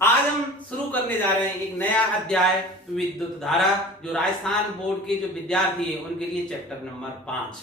आज हम शुरू करने जा रहे हैं एक नया अध्याय विद्युत धारा, जो राजस्थान बोर्ड के जो विद्यार्थी हैं उनके लिए चैप्टर नंबर 5।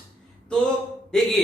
तो देखिए,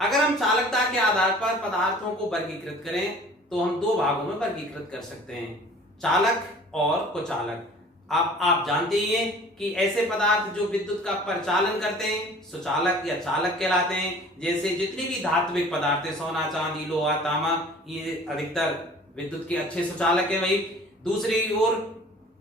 अगर हम चालकता के आधार पर पदार्थों को वर्गीकृत करें तो हम दो भागों में वर्गीकृत कर सकते हैं, चालक और कुचालक। आप जानते ही हैं कि ऐसे पदार्थ जो विद्युत का परिचालन करते हैं सुचालक या चालक कहलाते हैं। जैसे जितनी भी धात्विक पदार्थ है, सोना, चांदी, लोहा, तांबा, ये अधिकतर विद्युत के अच्छे सुचालक है। वही दूसरी ओर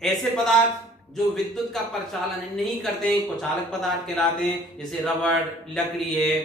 ऐसे पदार्थ जो विद्युत का परिचालन नहीं करते हैं कुचालक पदार्थ कहलाते हैं। जैसे रबड़, लकड़ी है,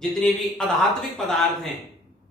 जितने भी अधात्विक पदार्थ हैं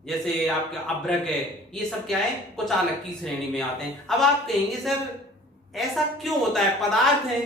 जैसे आपका अभ्रक है, ये सब क्या है, कुचालक की श्रेणी में आते हैं। अब आप कहेंगे सर ऐसा क्यों होता है, पदार्थ है,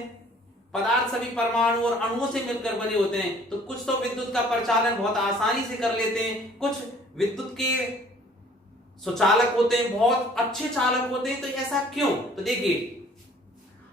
पदार्थ सभी परमाणु और अणुओं से मिलकर बने होते हैं, तो कुछ तो विद्युत का परिचालन बहुत आसानी से कर लेते हैं, कुछ विद्युत के सुचालक होते हैं, बहुत अच्छे चालक होते हैं, तो ऐसा क्यों? तो देखिए,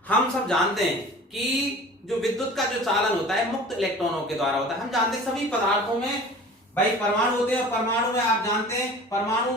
हम सब जानते हैं कि जो विद्युत का जो चालन होता है मुक्त इलेक्ट्रॉनों के द्वारा होता है। हम जानते हैं सभी पदार्थों में भाई परमाणु होते हैं, और परमाणु में आप जानते हैं परमाणु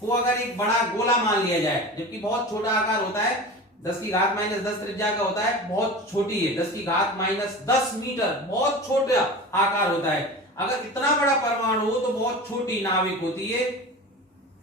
को अगर एक बड़ा गोला मान लिया जाए, जबकि बहुत छोटा आकार होता है, 10 की घात -10 त्रिज्या का होता है, बहुत छोटी है, 10 की घात -10 मीटर, बहुत छोटा आकार होता है। अगर इतना बड़ा परमाणु हो तो बहुत छोटी नाविक होती है,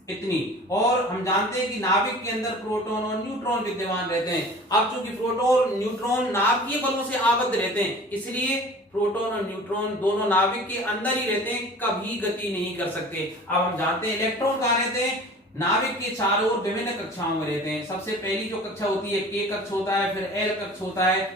इतनी। और हम जानते हैं कि नाविक के अंदर प्रोटॉन और न्यूट्रॉन विद्यमान रहते हैं। अब चूंकि प्रोटॉन न्यूट्रॉन नाभिकीय बलों से आबद्ध रहते हैं, इसलिए प्रोटॉन और न्यूट्रॉन दोनों नाभिक के अंदर ही रहते हैं, कभी गति नहीं कर सकते। अब हम जानते हैं इलेक्ट्रॉन कहां रहते हैं, नाभिक के चारों ओर विभिन्न कक्षाओं में रहते हैं। सबसे पहली जो कक्षा होती है K कक्ष होता है, फिर L कक्ष होता है,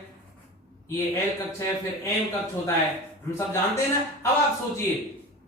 ये L कक्ष है, फिर M कक्ष होता है, हम सब जानते हैं ना। अब आप सोचिए,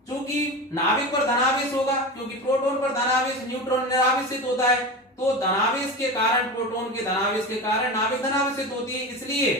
चूंकि नाभिक पर धनावेश होगा, क्योंकि प्रोटॉन पर धनावेश, न्यूट्रॉन निरावेशित होता है, तो धनावेश के कारण, प्रोटॉन के धनावेश के कारण नाभिक धनावेशित होती है। इसलिए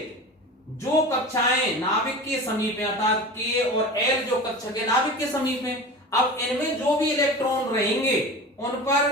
जो कक्षाएं नाभिक के समीप है, अर्थात K और L जो कक्षा के नाभिक के समीप है, अब इनमें जो भी इलेक्ट्रॉन रहेंगे उन पर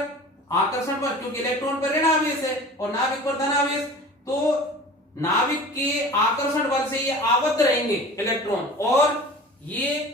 आकर्षण पर, क्योंकि इलेक्ट्रॉन पर ऋणावेश है और नाभिक पर धनावेश, तो नाभिक के आकर्षण बल से ये आबद्ध रहेंगे इलेक्ट्रॉन, और ये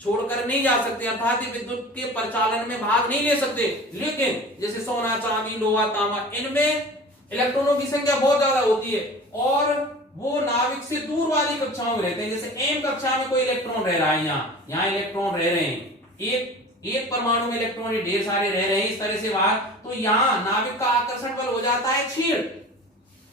छोड़कर नहीं जा सकते, अर्थात ये विद्युत के परिचालन में भाग नहीं ले सकते। लेकिन जैसे सोना, चांदी, लोहा, तांबा, इनमें इलेक्ट्रॉनों की संख्या बहुत ज्यादा होती है और वो नाभिक से दूर वाली कक्षाओं में रहते हैं। जैसे एम कक्षा में कोई इलेक्ट्रॉन रह रहा है, यहाँ इलेक्ट्रॉन रह रहे हैं, एक परमाणु में इलेक्ट्रॉन ढेर सारे रह रहे हैं इस तरह से बाहर, तो यहाँ नाभिक का आकर्षण बल हो जाता है क्षीण।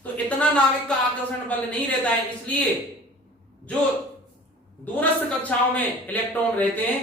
तो इतना नाभिक का आकर्षण बल नहीं रहता है, इसलिए जो दूरस्थ कक्षाओं में इलेक्ट्रॉन रहते हैं,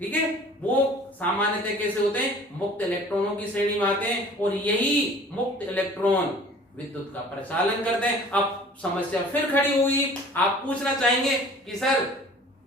ठीक है, वो सामान्यतः कैसे होते हैं, मुक्त इलेक्ट्रॉनों की श्रेणी में आते हैं, और यही मुक्त इलेक्ट्रॉन विद्युत का परिचालन करते हैं। अब समस्या फिर खड़ी हुई, आप पूछना चाहेंगे कि सर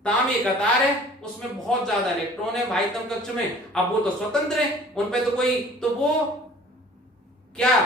तांबे का तार है, उसमें बहुत ज्यादा इलेक्ट्रॉन है बाह्यतम कक्ष में, अब वो तो स्वतंत्र है, उन पे तो कोई, तो वो क्या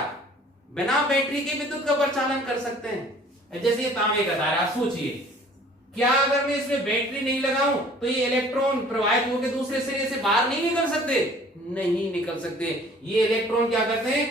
बिना बैटरी के विद्युत का परिचालन कर सकते हैं? जैसे ये तांबे का तार है, आप सोचिए, क्या अगर मैं इसमें बैटरी नहीं लगाऊं तो ये इलेक्ट्रॉन प्रवाहित होकर दूसरे सिरे से बाहर नहीं निकल सकते? नहीं निकल सकते। ये इलेक्ट्रॉन क्या करते हैं,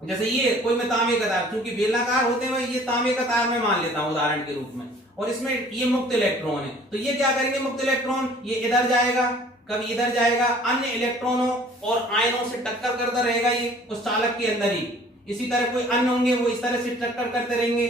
जैसे ये कोई मैं तांबे का तार, क्योंकि बेलनाकार होते हैं, ये तांबे का तार मैं मान लेता हूं उदाहरण के रूप में, और इसमें ये मुक्त इलेक्ट्रॉन है, तो ये क्या करेंगे, मुक्त इलेक्ट्रॉन ये इधर जाएगा, कभी इधर जाएगा, अन्य इलेक्ट्रॉनों और आयनों से टक्कर करता रहेगा ये उस चालक के अंदर ही। इसी तरह कोई अन्य होंगे वो इस तरह से टक्कर करते रहेंगे,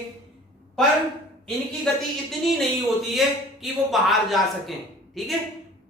पर इनकी गति इतनी नहीं होती है कि वो बाहर जा सकें, ठीक है।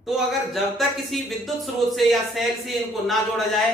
तो अगर जब तक किसी विद्युत स्रोत से या सेल से इनको ना जोड़ा जाए,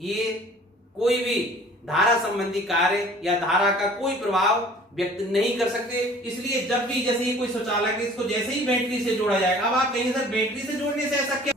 ये कोई भी धारा संबंधी कार्य या धारा का कोई प्रभाव व्यक्त नहीं कर सकते। इसलिए जब भी, जैसे ये कोई सुचालक है, इसको जैसे ही बैटरी से जोड़ा जाएगा, अब आप कहेंगे सर बैटरी से जोड़ने से ऐसा क्या,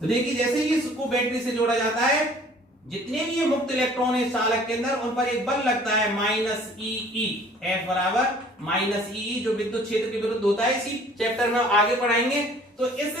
तो देखिए जैसे ही इसको बैटरी से जोड़ा जाता है, जितने भी ये मुक्त इलेक्ट्रॉन है चालक के अंदर, उन पर एक बल लगता है -EE, F बराबर -EE, जो विद्युत क्षेत्र के विरुद्ध होता है। इसी चैप्टर में आगे पढ़ाएंगे। तो इस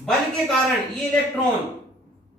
बल के कारण ये इलेक्ट्रॉन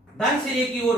धन सिरे की ओर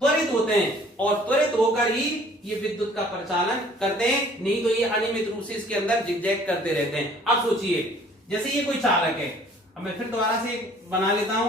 त्वरित होते हैं, और त्वरित होकर ही ये विद्युत का परिचालन करते हैं, नहीं तो ये अनियमित रूप से इसके अंदर जिगजैग करते रहते हैं। अब सोचिए, जैसे ये कोई चालक है, अब मैं फिर दोबारा से बना लेता हूं,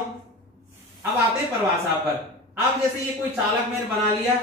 अब आते हैं परिभाषा पर। अब जैसे ये कोई चालक मैंने बना लिया,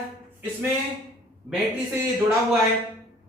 इसमें बैटरी से ये जुड़ा हुआ है,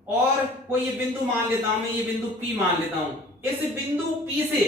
और कोई ये बिंदु मान लेता हूं, मैं ये बिंदु P मान लेता हूं। इस बिंदु P से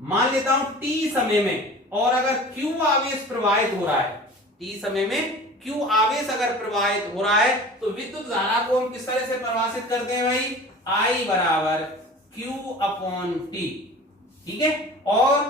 मान लेता हूं T समय में और अगर Q आवेश प्रवाहित हो रहा है, T समय में Q आवेश अगर प्रवाहित हो रहा है तो विद्युत धारा को हम किस तरह से परिभाषित करते हैं भाई, I बराबर Q अपॉन T, ठीक है। और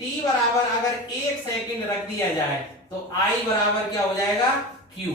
T बराबर अगर 1 सेकंड रख दिया जाए तो I बराबर क्या हो जाएगा, Q।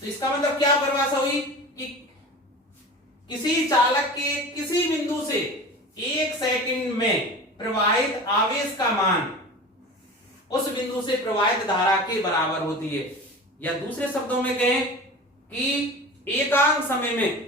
तो इसका मतलब क्या परिभाषा हुई कि किसी चालक के किसी बिंदु से 1 सेकंड में प्रवाहित आवेश का मान उस बिंदु से प्रवाहित धारा के बराबर होती है, या दूसरे शब्दों में कहें कि एकांक समय में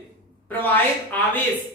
प्रवाहित आवेश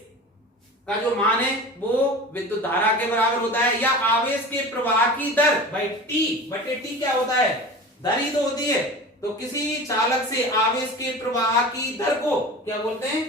का जो मान है वो विद्युत धारा के बराबर होता है, या आवेश के प्रवाह की दर भाई T बटे T क्या होता है, दर ही तो होती है। तो किसी चालक से आवेश के प्रवाह की दर को क्या बोलते हैं,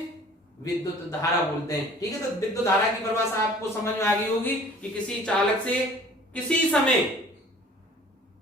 विद्युत धारा बोलते हैं, ठीक है। तो विद्युत धारा की परिभाषा आपको समझ में आ गई होगी कि किसी चालक से किसी समय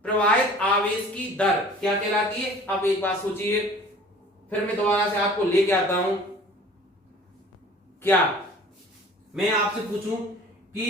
प्रवाहित आवेश की दर क्या कहलाती है। अब एक बात सोचिए, फिर मैं दोबारा से आपको लेके आता हूं, क्या मैं आपसे पूछूं कि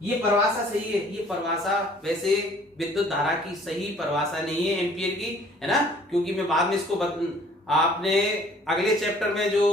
ये परिभाषा सही है, ये परिभाषा वैसे विद्युत धारा की सही परिभाषा नहीं है एम्पियर की, है ना, क्योंकि मैं बाद में इसको आपने अगले चैप्टर में जो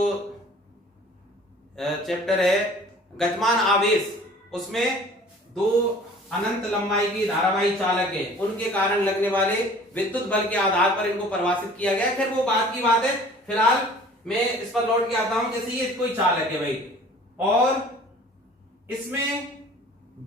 चैप्टर है गतिमान आवेश, उसमें दो अनंत लंबाई की धारावाही चालक है, उनके कारण लगने वाले विद्युत बल के आधार पर इनको परिभाषित किया गया है। फिर वो बात की बात है, फिलहाल मैं इस पर लौट के आता हूं। जैसे ये कोई चालक है भाई, और इसमें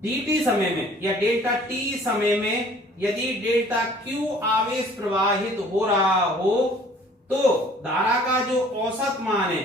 dt समय में या डेल्टा t समय में यदि डेल्टा q आवेश प्रवाहित हो रहा हो तो धारा का जो औसत मान है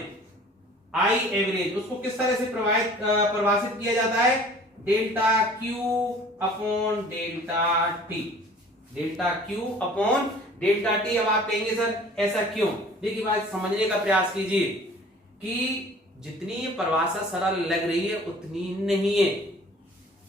I एवरेज, उसको किस तरह से परिभाषित किया जाता है, delta q upon delta t, delta q upon delta t। अब आप कहेंगे सर ऐसा क्यों, देखिए बात समझने का प्रयास कीजिए कि जितनी ये परिभाषा सरल लग रही है उतनी नहीं है।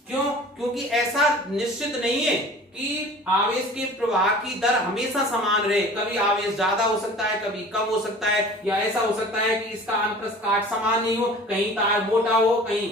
क्यों, क्योंकि ऐसा निश्चित नहीं है कि आवेश के प्रवाह की दर हमेशा समान रहे, कभी आवेश ज्यादा हो सकता है, कभी कम हो सकता है, या ऐसा हो सकता है कि इसका अनुप्रस्थ काट समान नहीं हो, कहीं तार मोटा हो कहीं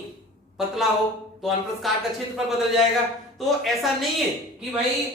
पतला हो तो अनुप्रस्थ काट का क्षेत्रफल बदल जाएगा। तो ऐसा नहीं है कि भाई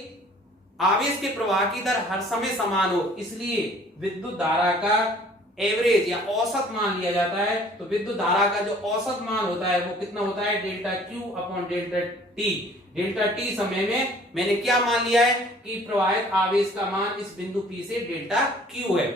आवेश के प्रवाह की दर हर समय समान हो, इसलिए विद्युत धारा का एवरेज या औसत मान लिया जाता है। तो विद्युत धारा का जो औसत मान होता है वो कितना होता है, delta Q upon delta T। Delta T समय में मैंने क्या मान लिया है कि प्रवाहित आवेश का मान इस बिंदु P से डेल्टा Q है।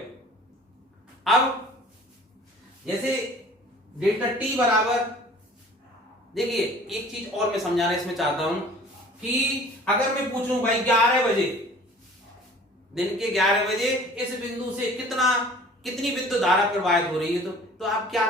अब जैसे डेल्टा T बराबर, देखिए एक चीज और मैं समझाना इसमें चाहता हूं कि अगर मैं पूछूं भाई 11 बजे, दिन के 11 बजे इस बिंदु से कितनी विद्युत धारा प्रवाहित हो रही है, तो आप क्या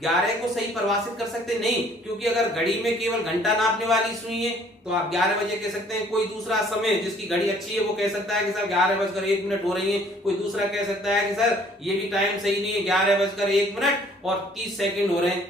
11 को सही परिभाषित कर सकते नहीं, क्योंकि अगर घड़ी में केवल घंटा नापने वाली सुई है तो आप 11 बजे कह सकते हैं। कोई दूसरा समय जिसकी घड़ी अच्छी है वो कह सकता है कि सर 11:01 हो रही है, कोई दूसरा कह सकता है कि सर ये भी टाइम सही नहीं है, 11:01 और 30 सेकंड हो रहे हैं।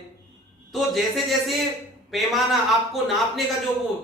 तो जैसे जैसे पैमाना आपको नापने का जो वो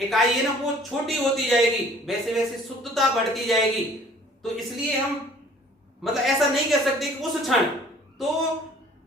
इकाई है ना वो छोटी होती जाएगी, वैसे वैसे शुद्धता बढ़ती जाएगी। तो इसलिए हम मतलब ऐसा नहीं कह सकते कि उस क्षण, तो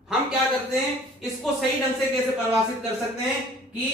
हम क्या करते हैं इसको सही ढंग से कैसे परिभाषित कर सकते हैं कि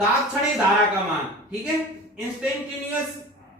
तात्क्षणिक धारा का मान, ठीक है, इंस्टेंटेनियस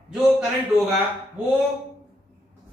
जो करंट होगा वो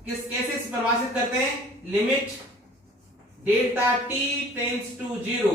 कैसे परिभाषित करते हैं, limit delta t tends to 0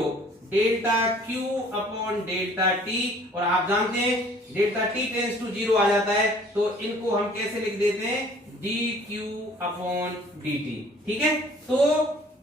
delta Q upon delta T, और आप जानते हैं डेल्टा t टेंड्स टू 0 आ जाता है तो इनको हम कैसे लिख देते हैं, dq अपॉन dt, ठीक है। तो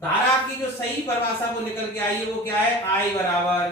धारा की जो सही परिभाषा वो निकल के आई है वो क्या है, I बराबर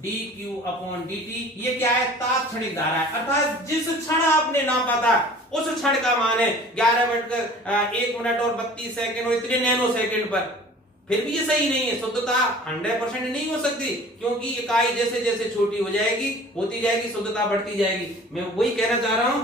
dq अपॉन dt। ये क्या है, तात्क्षणिक धारा है, अर्थात जिस क्षण आपने नापा था उस क्षण का मान है 11:01 और 32 सेकंड और इतने नैनो सेकंड पर। फिर भी ये सही नहीं है, शुद्धता 100% नहीं हो सकती, क्योंकि इकाई जैसे जैसे छोटी हो जाएगी होती जाएगी शुद्धता बढ़ती जाएगी। मैं वही कहना चाह रहा हूं।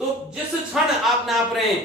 तो जिस क्षण आप नाप रहे हैं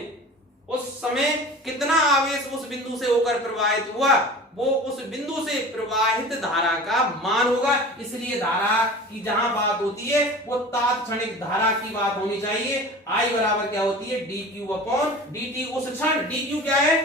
उस समय कितना आवेश उस बिंदु से होकर प्रवाहित हुआ वो उस बिंदु से प्रवाहित धारा का मान होगा। इसलिए धारा की जहां बात होती है वो तात्क्षणिक धारा की बात होनी चाहिए। I बराबर क्या होती है, dq अपॉन dt। उस क्षण dq क्या है,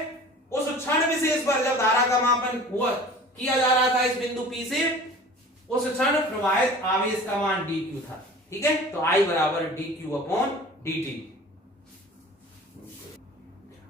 उस क्षण विशेष पर जब धारा का मापन हुआ किया जा रहा था इस बिंदु P से उस क्षण प्रवाहित आवेश का मान dq था। ठीक है, तो I बराबर dq अपॉन dt।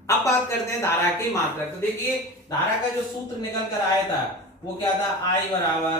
अब बात करते हैं धारा की मात्रक। तो देखिए धारा का जो सूत्र निकल कर आया था वो क्या था, I बराबर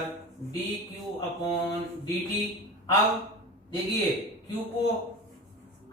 dq अपॉन dt। अब देखिए q को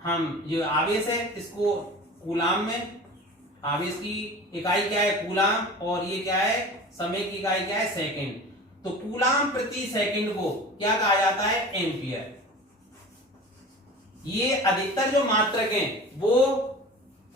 हम, जो आवेश है इसको कूलाम में, आवेश की इकाई क्या है कूलाम, और ये क्या है समय की इकाई क्या है सेकंड। तो कूलाम प्रति सेकंड को क्या कहा जाता है, एम्पियर। ये अधिकतर जो मात्रक हैं वो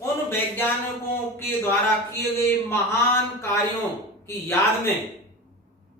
उन वैज्ञानिकों के द्वारा किए गए महान कार्यों की याद में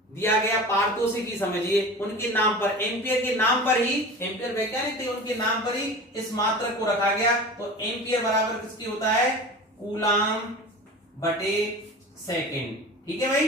दिया गया पारितोषिक की, समझिए उनके नाम पर, एम्पियर के नाम पर ही, एम्पियर वैज्ञानिक थे उनके नाम पर ही इस मात्रक को रखा गया। तो एम्पियर बराबर किसकी होता है, कूलाम बटे सेकंड। ठीक है भाई।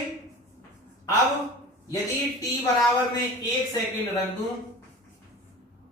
अब यदि t बराबर में 1 सेकंड रख दूं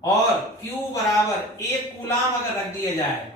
और q बराबर 1 कूलाम अगर रख दिया जाए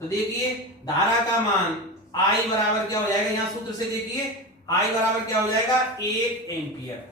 तो देखिए धारा का मान I बराबर क्या हो जाएगा, यहां सूत्र से देखिए I बराबर क्या हो जाएगा, 1 एम्पियर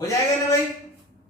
हो जाएगा ना भाई।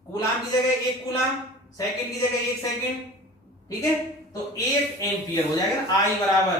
कूलाम की जगह 1 कूलाम, सेकंड की जगह 1 सेकंड। ठीक है, तो 1 एम्पियर हो जाएगा ना, I बराबर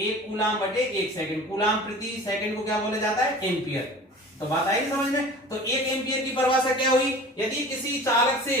1 कूलाम बटे 1 सेकंड। कूलाम प्रति सेकंड को क्या बोला जाता है, एम्पियर। तो बात आई समझ में। तो 1 एम्पियर की परिभाषा क्या हुई, यदि किसी चालक से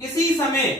किसी समय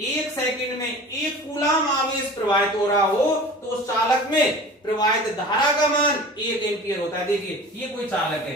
1 सेकंड में 1 कूलाम आवेश प्रवाहित हो रहा हो तो उस चालक में प्रवाहित धारा का मान 1 एम्पियर होता है। देखिए ये कोई चालक है,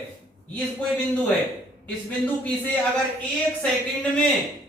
ये कोई बिंदु है, इस बिंदु P से अगर 1 सेकंड में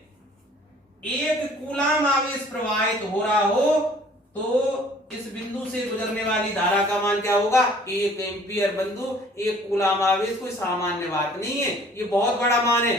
1 कूलाम आवेश प्रवाहित हो रहा हो तो इस बिंदु से गुजरने वाली धारा का मान क्या होगा, 1 एम्पियर। बंधु 1 कूलाम आवेश कोई सामान्य बात नहीं है, ये बहुत बड़ा मान है।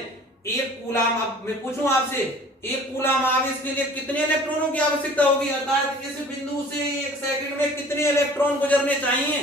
1 कूलाम, अब मैं पूछूं आपसे 1 कूलाम आवेश के लिए कितने इलेक्ट्रॉनों की आवश्यकता होगी, अर्थात इस बिंदु से 1 सेकंड में कितने इलेक्ट्रॉन गुजरने चाहिए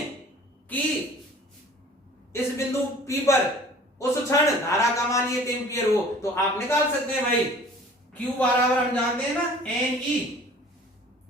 कि इस बिंदु P पर उस क्षण धारा का मान 1 एम्पियर हो। तो आप निकाल सकते हैं भाई, Q बराबर हम जानते हैं ना Ne,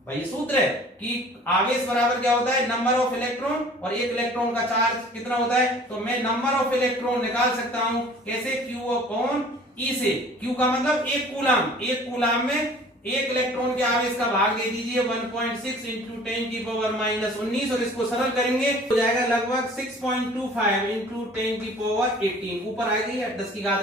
भाई ये सूत्र है कि आवेश बराबर क्या होता है, नंबर ऑफ इलेक्ट्रॉन, और 1 इलेक्ट्रॉन का चार्ज कितना होता है, तो मैं नंबर ऑफ इलेक्ट्रॉन निकाल सकता हूं कैसे, Q अपॉन E से। Q का मतलब 1 कूलाम, 1 कूलाम में 1 इलेक्ट्रॉन के आवेश का भाग दे दीजिए 1.6 इंटू 10 की पावर -19, और इसको सरल करेंगे हो जाएगा लगभग 6.25 इंटू 10 की पावर 18, ऊपर आएगी 10 की घात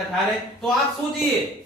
18। तो आप सोचिए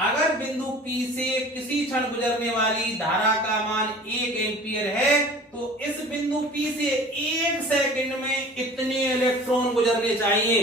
अगर बिंदु P से किसी क्षण गुजरने वाली धारा का मान 1 एम्पियर है तो इस बिंदु P से 1 सेकंड में कितने इलेक्ट्रॉन गुजरने चाहिए।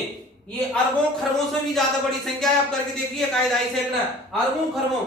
ये अरबों खरबों से भी ज्यादा बड़ी संख्या है, आप करके देखिए कायदाई से, अरबों खरबों,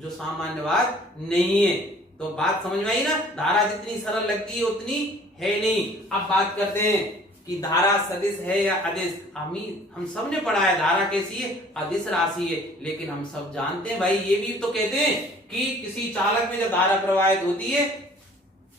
जो सामान्य बात नहीं है। तो बात समझ में आई ना, धारा जितनी सरल लगती है उतनी है नहीं। अब बात करते हैं कि धारा सदिश है या अदिश। हम सब ने पढ़ा है धारा कैसी है, अदिश राशि है, लेकिन हम सब जानते हैं भाई, ये भी तो कहते हैं कि किसी चालक में जब धारा प्रवाहित होती है,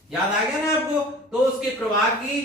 याद आ गया ना आपको, तो उसके प्रवाह की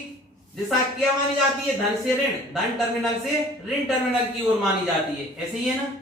दिशा क्या मानी जाती है, धन से ऋण, धन टर्मिनल से ऋण टर्मिनल की ओर मानी जाती है, ऐसे ही है ना।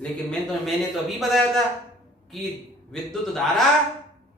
लेकिन मैंने तो अभी बताया था कि विद्युत धारा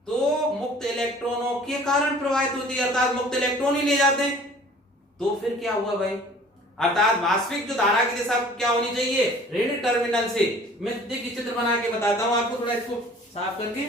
तो मुक्त इलेक्ट्रॉनों के कारण प्रवाहित होती है, अर्थात मुक्त इलेक्ट्रॉन ही ले जाते हैं। तो फिर क्या हुआ भाई, अर्थात वास्तविक जो धारा की दिशा क्या होनी चाहिए, ऋण टर्मिनल से। मैं देखिए चित्र बना के बताता हूं आपको, थोड़ा इसको साफ करके।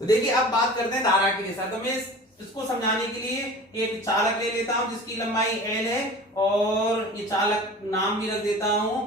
तो देखिए अब बात करते हैं धारा की दिशा। तो मैं इसको समझाने के लिए एक चालक ले लेता हूं जिसकी लंबाई L है, और ये चालक नाम भी रख देता हूं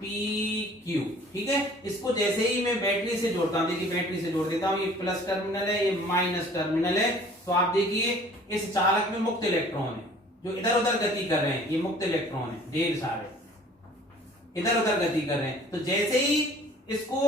PQ। ठीक है, इसको जैसे ही मैं बैटरी से जोड़ता हूं, देखिए बैटरी से जोड़ देता हूं, ये प्लस टर्मिनल है, ये माइनस टर्मिनल है। तो आप देखिए इस चालक में मुक्त इलेक्ट्रॉन है जो इधर उधर गति कर रहे हैं, ये मुक्त इलेक्ट्रॉन है, ढेर सारे इधर उधर गति कर रहे हैं। तो जैसे ही इसको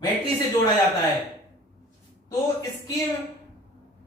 बैटरी से जोड़ा जाता है तो इसके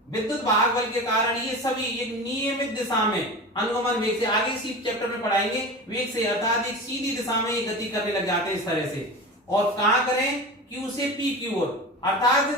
विद्युत वाहक बल के कारण ये सभी एक नियमित दिशा में अनुगमन वेग से, आगे इसी चैप्टर में पढ़ाएंगे, वेग से, अर्थात एक सीधी दिशा में ये गति करने लग जाते हैं इस तरह से। और कहां करें, Q से P की ओर, अर्थात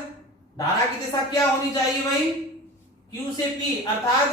धारा की दिशा क्या होनी चाहिए भाई, Q से P, अर्थात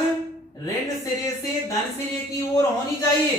ऋण सिरे से धन सिरे की ओर होनी चाहिए।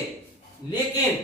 लेकिन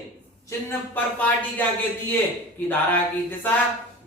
चिन्ह पर पार्टी क्या कहती है कि धारा की दिशा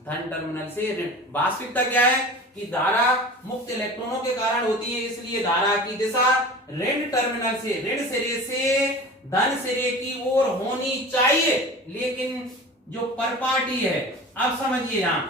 धन टर्मिनल से ऋण। वास्तविकता क्या है कि धारा मुक्त इलेक्ट्रॉनों के कारण होती है, इसलिए धारा की दिशा ऋण टर्मिनल से, ऋण सिरे से धन सिरे की ओर होनी चाहिए, लेकिन जो परपाटी है, अब समझिए यहां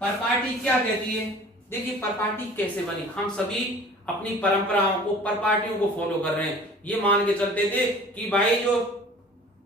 परपाटी क्या कहती है। देखिए परपाटी कैसे बनी, हम सभी अपनी परंपराओं को, परपाटियों को फॉलो कर रहे हैं। ये मान के चलते थे कि भाई जो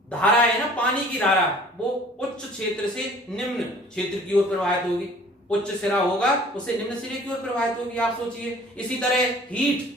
धारा है ना, पानी की धारा, वो उच्च क्षेत्र से निम्न क्षेत्र की ओर प्रवाहित होगी। उच्च सिरा होगा उससे निम्न सिरे की ओर प्रवाहित होगी, आप सोचिए। इसी तरह हीट,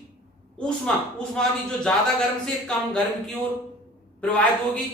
ऊष्मा, ऊष्मा भी जो ज्यादा गर्म से कम गर्म की ओर प्रवाहित होगी।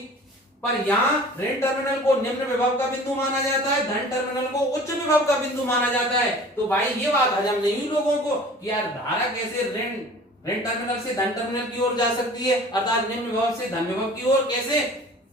पर यहाँ ऋण टर्मिनल को निम्न विभव का बिंदु माना जाता है, धन टर्मिनल को उच्च विभव का बिंदु माना जाता है। तो भाई ये बात हजम नहीं हुई लोगों को कि यार धारा कैसे ऋण टर्मिनल से धन टर्मिनल की ओर जा सकती है, अर्थात निम्न विभव से धन विभव की ओर कैसे,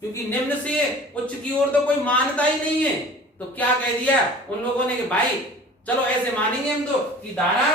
क्योंकि निम्न से उच्च की ओर तो कोई मान्यता ही नहीं है। तो क्या कह दिया उन लोगों ने कि भाई चलो ऐसे मानेंगे हम तो कि धारा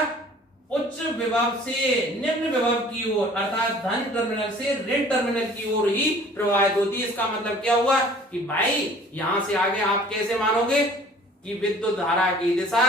उच्च विभव से निम्न विभव की ओर, अर्थात धन टर्मिनल से ऋण टर्मिनल की ओर ही प्रवाहित होती है। इसका मतलब क्या हुआ कि भाई यहां से आगे आप कैसे मानोगे कि विद्युत धारा की दिशा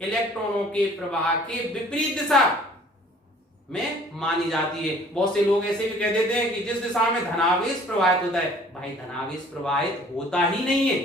इलेक्ट्रॉनों के प्रवाह के विपरीत दिशा में मानी जाती है। बहुत से लोग ऐसे भी कह देते हैं कि जिस दिशा में धनावेश प्रवाहित होता है, भाई धनावेश प्रवाहित होता ही नहीं है।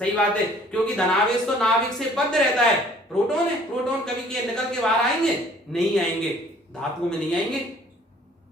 सही बात है, क्योंकि धनावेश तो नाभिक से बद्ध रहता है। प्रोटॉन है, प्रोटॉन कभी के निकल के बाहर आएंगे नहीं आएंगे, धातुओं में नहीं आएंगे,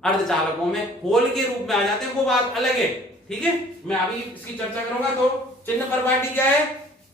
अर्धचालकों में होल के रूप में आ जाते हैं, वो बात अलग है। ठीक है, मैं अभी इसकी चर्चा करूंगा। तो चिन्ह परपाटी क्या है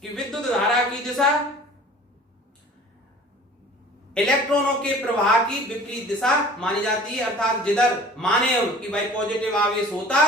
कि विद्युत धारा की दिशा इलेक्ट्रॉनों के प्रवाह की विपरीत दिशा मानी जाती है, अर्थात जिधर माने कि भाई पॉजिटिव आवेश होता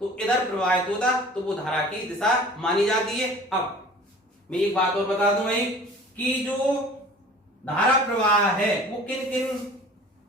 तो इधर प्रवाहित होता, तो वो धारा की दिशा मानी जाती है। अब मैं एक बात और बता दूं भाई कि जो धारा प्रवाह है वो किन किन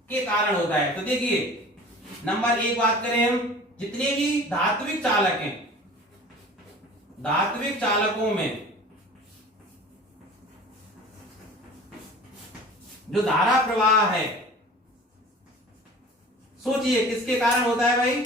के कारण होता है। तो देखिए नंबर एक बात करें हम, जितने भी धात्विक चालक हैं, धात्विक चालकों में जो धारा प्रवाह है, सोचिए किसके कारण होता है भाई,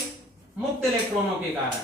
मुक्त इलेक्ट्रॉनों के कारण।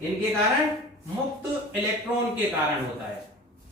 इनके कारण मुक्त इलेक्ट्रॉन के कारण होता है।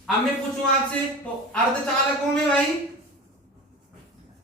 अब मैं पूछूं आपसे, तो अर्धचालकों में भाई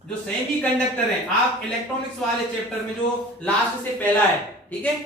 जो सेमी कंडक्टर है, आप इलेक्ट्रॉनिक्स वाले चैप्टर में जो लास्ट से पहला है, ठीक है,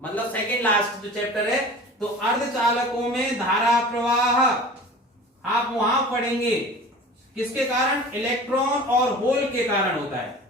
मतलब सेकंड लास्ट जो चैप्टर है, तो अर्धचालकों में धारा प्रवाह आप वहां पढ़ेंगे किसके कारण, इलेक्ट्रॉन और होल के कारण होता है।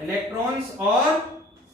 इलेक्ट्रॉन्स और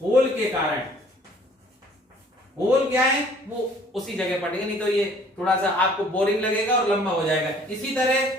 होल के कारण। होल क्या है वो उसी जगह पढ़ेंगे, नहीं तो ये थोड़ा सा आपको बोरिंग लगेगा और लंबा हो जाएगा। इसी तरह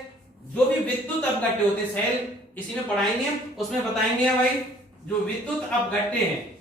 जो भी विद्युत अपघट्य होते हैं, सेल इसी में पढ़ाएंगे हम, उसमें बताएंगे भाई जो विद्युत अपघट्य हैं,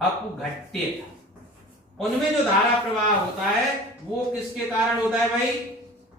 अपघट्य, उनमें जो धारा प्रवाह होता है वो किसके कारण होता है भाई,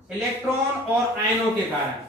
इलेक्ट्रॉन और आयनों के कारण।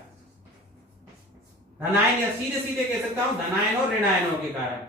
धनायन, या सीधे सीधे कह सकता हूं धनायन और ऋणायनों के कारण,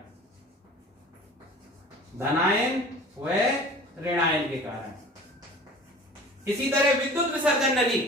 धनायन व ऋणायन के कारण। इसी तरह विद्युत विसर्जन नली,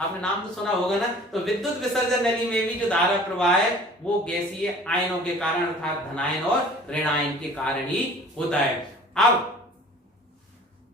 आपने नाम तो सुना होगा ना, तो विद्युत विसर्जन नली में भी जो धारा प्रवाह है वो गैसीय आयनों के कारण, अर्थात धनायन और ऋणायन के कारण ही होता है। अब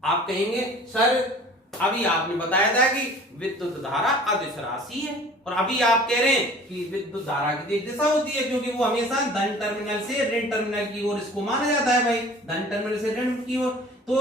आप कहेंगे सर अभी आपने बताया था कि विद्युत धारा अदिश राशि है, और अभी आप कह रहे हैं कि विद्युत धारा की एक दिशा होती है, क्योंकि वो हमेशा धन टर्मिनल से ऋण टर्मिनल की ओर इसको माना जाता है भाई, धन टर्मिनल से ऋण की ओर। तो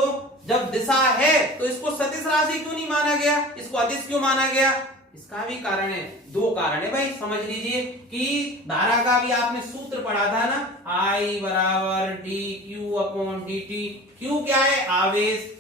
जब दिशा है तो इसको सदिश राशि क्यों नहीं माना गया, इसको अदिश क्यों माना गया? इसका भी कारण है, दो कारण है भाई, समझ लीजिए कि धारा का भी आपने सूत्र पढ़ा था ना, I बराबर D Q upon D T. Q क्या है, आवेश,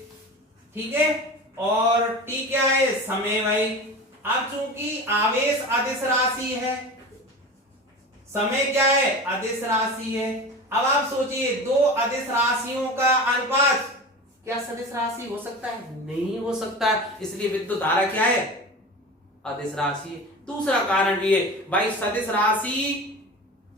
ठीक है, और टी क्या है, समय भाई। अब चूंकि आवेश अदिश राशि है, समय क्या है, अदिश राशि है। अब आप सोचिए दो अदिश राशियों का अनुपात क्या सदिश राशि हो सकता है? नहीं हो सकता, इसलिए विद्युत धारा क्या है, अदिश राशि है। दूसरा कारण भी है भाई, सदिश राशि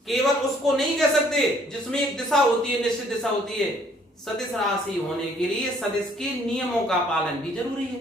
केवल उसको नहीं कह सकते जिसमें एक दिशा होती है, निश्चित दिशा होती है। सदिश राशि होने के लिए सदिश के नियमों का पालन भी जरूरी है,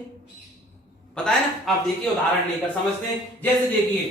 पता है ना। आप देखिए उदाहरण लेकर समझते हैं। जैसे देखिए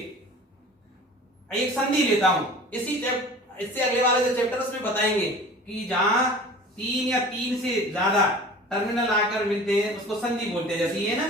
एक संधि लेता हूं, इससे अगले वाले जो चैप्टर उसमें बताएंगे कि जहां तीन या तीन से ज्यादा टर्मिनल आकर मिलते हैं उसको संधि बोलते हैं। जैसे ये ना,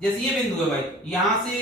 जैसे ये बिंदु है भाई, यहां से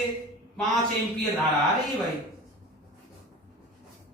5 एम्पियर धारा आ रही है भाई,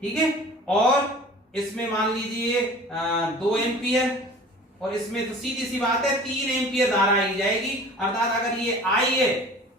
ठीक है, और इसमें मान लीजिए 2 एम्पियर, और इसमें तो सीधी सी बात है 3 एम्पियर धारा आई जाएगी। अर्थात अगर ये I है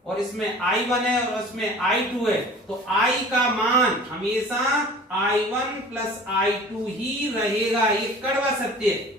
और इसमें I1 है और इसमें I2 है, तो I का मान हमेशा I1 प्लस I2 ही रहेगा। ये कड़वा सत्य है,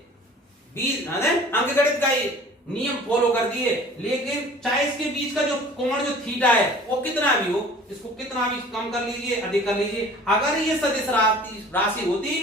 बीज अंकगणित का ये नियम फॉलो कर दिए। लेकिन चाहे इसके बीच का जो कोण जो थीटा है वो कितना भी हो, इसको कितना भी कम कर लीजिए, अधिक कर लीजिए, अगर ये सदिश राशि होती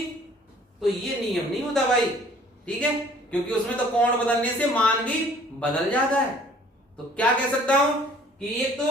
तो ये नियम नहीं होता भाई, ठीक है, क्योंकि उसमें तो कोण बदलने से मान भी बदल जाता है। तो क्या कह सकता हूं कि एक तो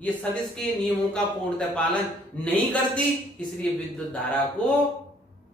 ये सदिश के नियमों का पूर्णतः पालन नहीं करती, इसलिए विद्युत धारा को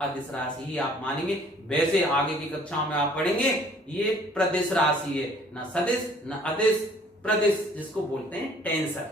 अदिश राशि ही आप मानेंगे। वैसे आगे की कक्षाओं में आप पढ़ेंगे ये प्रदिश राशि है, ना सदिश ना अदिश, प्रदिश जिसको बोलते हैं टेंसर,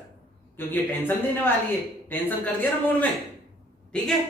क्योंकि ये टेंशन देने वाली है, टेंशन कर दिया ना मूड में, ठीक है।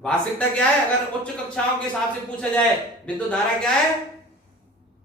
वास्तविकता क्या है, अगर उच्च कक्षाओं के हिसाब से पूछा जाए विद्युत धारा क्या है,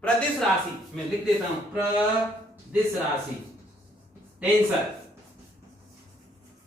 प्रदिश राशि, मैं लिख देता हूं प्रदिश राशि, टेंसर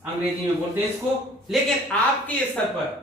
अंग्रेजी में बोलते हैं इसको। लेकिन आपके स्तर पर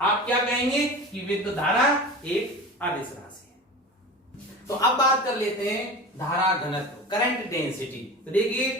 आप क्या कहेंगे कि विद्युत धारा एक अदिश राशि है। तो अब बात कर लेते हैं धारा घनत्व, करंट डेंसिटी। तो देखिए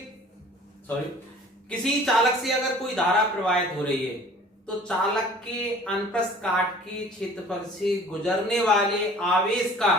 सॉरी, किसी चालक से अगर कोई धारा प्रवाहित हो रही है तो चालक के अनुप्रस्थ काट के क्षेत्रफल से गुजरने वाले आवेश का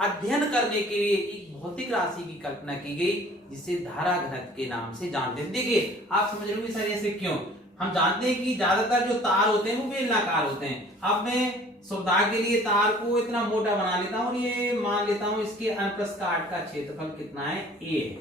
अध्ययन करने के लिए एक भौतिक राशि की कल्पना की गई जिसे धारा घनत्व के नाम से जानते हैं। देखिए आप समझ रहे होंगे सर ऐसे क्यों, हम जानते हैं कि ज्यादातर जो तार होते हैं वो बेलनाकार होते हैं। अब मैं सुविधा के लिए तार को इतना मोटा बना लेता हूं, ये मान लेता हूं इसके अनुप्रस्थ काट का क्षेत्रफल कितना है, A है,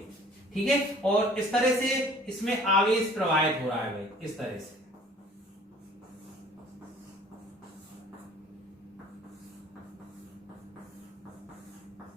ठीक है, और इस तरह से इसमें आवेश प्रवाहित हो रहा है भाई, इस तरह से।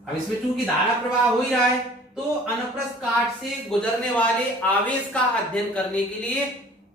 अब इसमें चूंकि धारा प्रवाह हो ही रहा है तो अनुप्रस्थ काट से गुजरने वाले आवेश का अध्ययन करने के लिए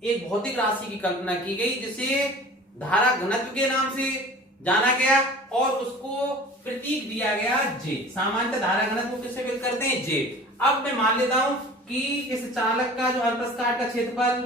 एक भौतिक राशि की कल्पना की गई जिसे धारा घनत्व के नाम से जाना गया और उसको प्रतीक दिया गया J। सामान्यतः धारा घनत्व किससे व्यक्त करते हैं, J। अब मैं मान लेता हूं कि इस चालक का जो अनुप्रस्थ काट का क्षेत्रफल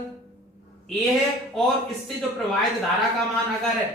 A है और इससे जो प्रवाहित धारा का मान अगर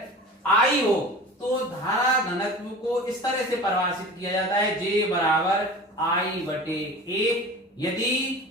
I हो तो धारा घनत्व को इस तरह से परिभाषित किया जाता है, J बराबर I बटे A। यदि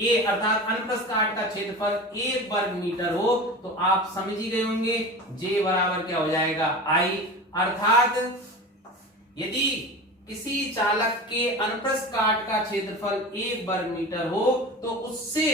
A अर्थात अनुप्रस्थ काट का क्षेत्रफल 1 वर्ग मीटर हो तो आप समझ ही गए होंगे J बराबर क्या हो जाएगा, I। अर्थात यदि किसी चालक के अनुप्रस्थ काट का क्षेत्रफल 1 वर्ग मीटर हो तो उससे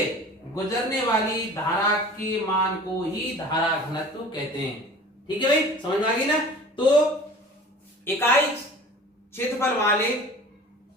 गुजरने वाली धारा के मान को ही धारा घनत्व कहते हैं, ठीक है भाई, समझ में आ गई ना। तो इकाई क्षेत्रफल वाले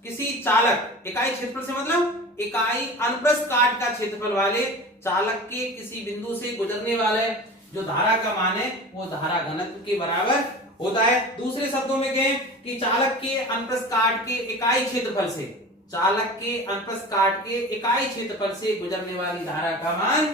किसी चालक, इकाई क्षेत्रफल से मतलब इकाई अनुप्रस्थ काट का क्षेत्रफल वाले चालक के किसी बिंदु से गुजरने वाले जो धारा का मान है वो धारा घनत्व के बराबर होता है। दूसरे शब्दों में कहें कि चालक के अनुप्रस्थ काट के इकाई क्षेत्रफल से, चालक के अनुप्रस्थ काट के इकाई क्षेत्रफल से गुजरने वाली धारा का मान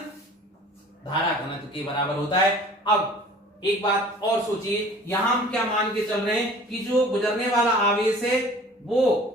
धारा घनत्व के बराबर होता है। अब एक बात और सोचिए, यहां हम क्या मान के चल रहे हैं कि जो गुजरने वाला आवेश है वो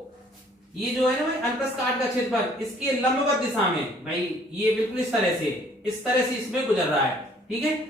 ये जो है ना भाई अनुप्रस्थ काट का क्षेत्रफल इसके लंबवत दिशा में, भाई ये बिल्कुल इस तरह से इसमें गुजर रहा है, ठीक है।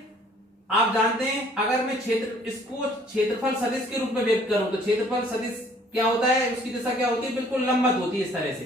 आप जानते हैं अगर मैं इसको क्षेत्रफल सदिश के रूप में व्यक्त करूं तो क्षेत्रफल सदिश क्या होता है, उसकी दिशा क्या होती है, बिल्कुल लंबवत होती है इस तरह से।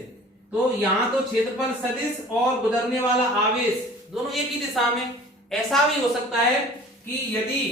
तो यहां तो क्षेत्रफल सदिश और गुजरने वाला आवेश दोनों एक ही दिशा में। ऐसा भी हो सकता है कि यदि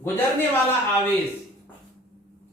गुजरने वाला आवेश,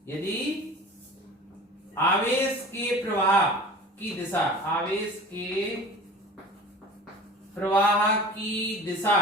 यदि आवेश के प्रवाह की दिशा, आवेश के प्रवाह की दिशा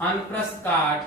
अनुप्रस्थ काट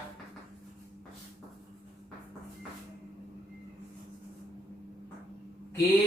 के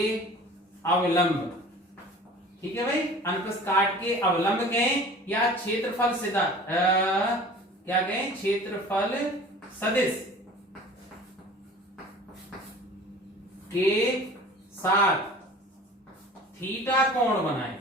अवलंब, ठीक है भाई, अनुप्रस्थ काट के अवलंब कहें या क्षेत्रफल सीधा क्या कहें, क्षेत्रफल सदिश के साथ थीटा कोण बनाए,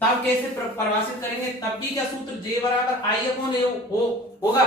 तब कैसे परिभाषित करेंगे, तब भी क्या सूत्र J बराबर I अपॉन A होगा,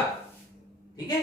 ठीक है।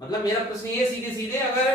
मतलब मेरा प्रश्न ये सीधे सीधे अगर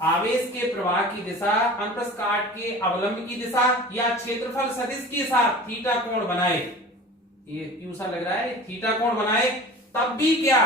आवेश के प्रवाह की दिशा अनुप्रस्थ काट के अवलंब की दिशा या क्षेत्रफल सदिश के साथ थीटा कोण बनाए, ये क्यों सा लग रहा है, थीटा कोण बनाए, तब भी क्या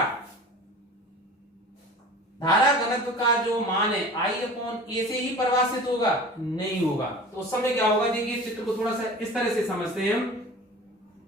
धारा घनत्व का जो मान है I/A से ही परिभाषित होगा, नहीं होगा। तो उस समय क्या होगा, देखिए चित्र को थोड़ा सा इस तरह से समझते हैं हम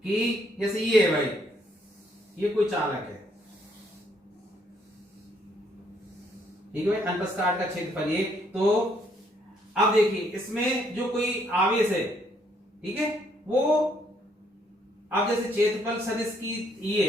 कि जैसे ये है भाई, ये कोई चालक है, ठीक है, अनुप्रस्थ काट का क्षेत्रफल ये। तो अब देखिए इसमें जो कोई आवेश है, ठीक है, वो अब जैसे क्षेत्रफल सदिश की ये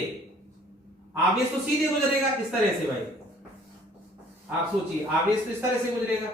आवेश तो सीधे गुजरेगा इस तरह से भाई, आप सोचिए आवेश तो इस तरह से गुजरेगा,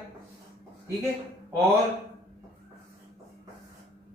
ठीक है, और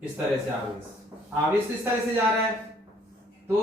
इस तरह से आवेश तो इस तरह से जा रहा है। तो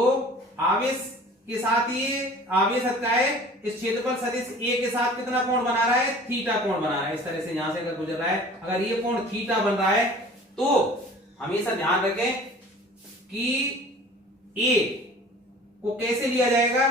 आवेश के साथ ये आवेश क्या है, इस क्षेत्रफल सदिश A के साथ कितना कोण बना रहा है, थीटा कोण बना रहा है। इस तरह से यहां से अगर गुजर रहा है, अगर ये कोण थीटा बन रहा है, तो हमेशा ध्यान रखें कि A को कैसे लिया जाएगा,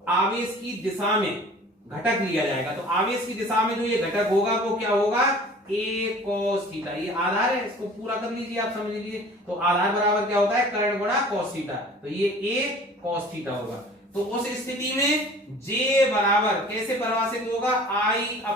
आवेश की दिशा में घटक लिया जाएगा। तो आवेश की दिशा में जो ये घटक होगा वो क्या होगा, A cos थीटा, ये आधार है, इसको पूरा कर लीजिए, आप समझ लीजिए। तो आधार बराबर क्या होता है, कर्ण गुणा cos थीटा, तो ये A cos थीटा होगा। तो उस स्थिति में J बराबर कैसे परिभाषित होगा, I/A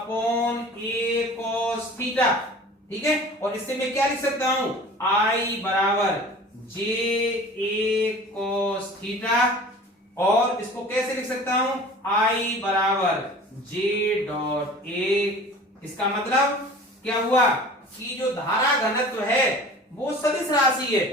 cos थीटा, ठीक है। और इससे मैं क्या लिख सकता हूं, I बराबर JA cos थीटा, और इसको कैसे लिख सकता हूं, I बराबर J.A। इसका मतलब क्या हुआ कि जो धारा घनत्व है वो सदिश राशि है,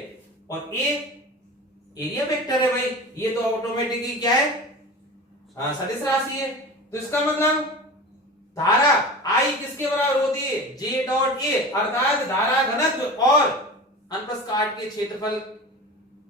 और A एरिया वेक्टर है भाई, ये तो ऑटोमेटिकली क्या है, सदिश राशि है। तो इसका मतलब धारा I किसके बराबर होती है, J.A, अर्थात धारा घनत्व और अनुप्रस्थ काट के क्षेत्रफल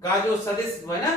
का जो सदिश है ना,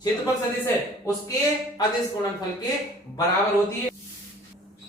क्षेत्रफल सदिश है, उसके अदिश गुणनफल के बराबर होती है।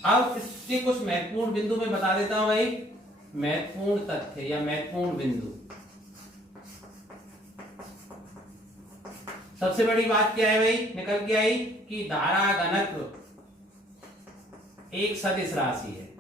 अब इसके कुछ महत्वपूर्ण बिंदु में बता देता हूं भाई, महत्वपूर्ण तथ्य या महत्वपूर्ण बिंदु। सबसे बड़ी बात क्या है भाई, निकल के आई कि धारा घनत्व एक सदिश राशि है।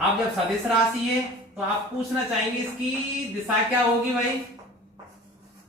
अब जब सदिश राशि है तो आप पूछना चाहेंगे इसकी दिशा क्या होगी भाई,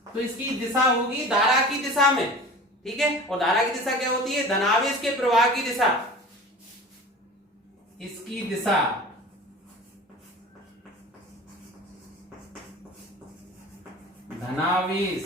तो इसकी दिशा होगी धारा की दिशा में, ठीक है। और धारा की दिशा क्या होती है, धनावेश के प्रवाह की दिशा, इसकी दिशा धनावेश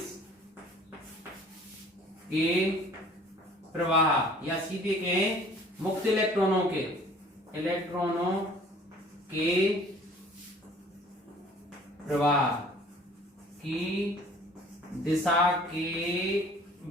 के प्रवाह, या सीधे कहें मुक्त इलेक्ट्रॉनों के प्रवाह की दिशा के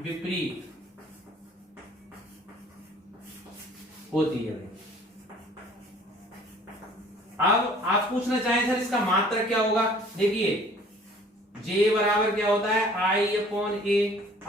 विपरीत होती है। अब आप पूछना चाहें सर इसका मात्रक क्या होगा, देखिए J बराबर क्या होता है, I/A,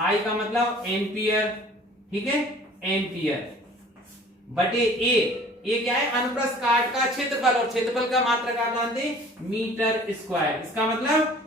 I का मतलब एम्पियर, ठीक है, एम्पियर बटे A क्या है, अनुप्रस्थ काट का क्षेत्रफल, और क्षेत्रफल का मात्रक आप जानते हैं मीटर स्क्वायर। इसका मतलब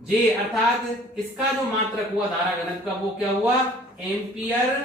J अर्थात इसका जो मात्रक हुआ धारा घनत्व का, वो क्या हुआ, एम्पियर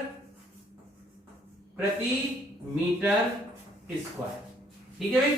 प्रति मीटर स्क्वायर, ठीक है भाई।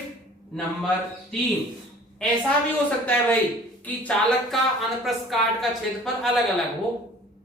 नंबर 3, ऐसा भी हो सकता है भाई कि चालक का अनुप्रस्थ काट का क्षेत्रफल अलग अलग हो,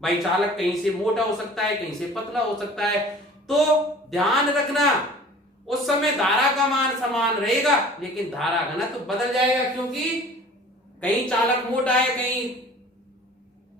भाई चालक कहीं से मोटा हो सकता है, कहीं से पतला हो सकता है। तो ध्यान रखना उस समय धारा का मान समान रहेगा, लेकिन धारा घनत्व बदल जाएगा, क्योंकि कहीं चालक मोटा है, कहीं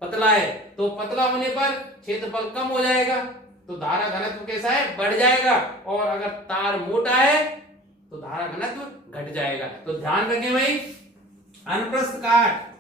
पतला है। तो पतला होने पर क्षेत्रफल कम हो जाएगा, तो धारा घनत्व कैसा है, बढ़ जाएगा, और अगर तार मोटा है तो धारा घनत्व घट जाएगा। तो ध्यान रखें भाई, अनुप्रस्थ काट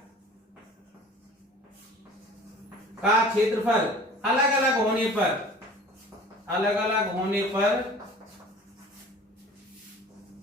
का क्षेत्रफल अलग अलग होने पर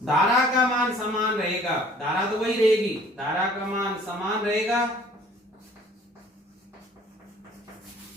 धारा का मान समान रहेगा, धारा तो वही रहेगी, धारा का मान समान रहेगा,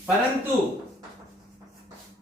परंतु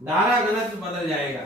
धारा घनत्व बदल जाएगा।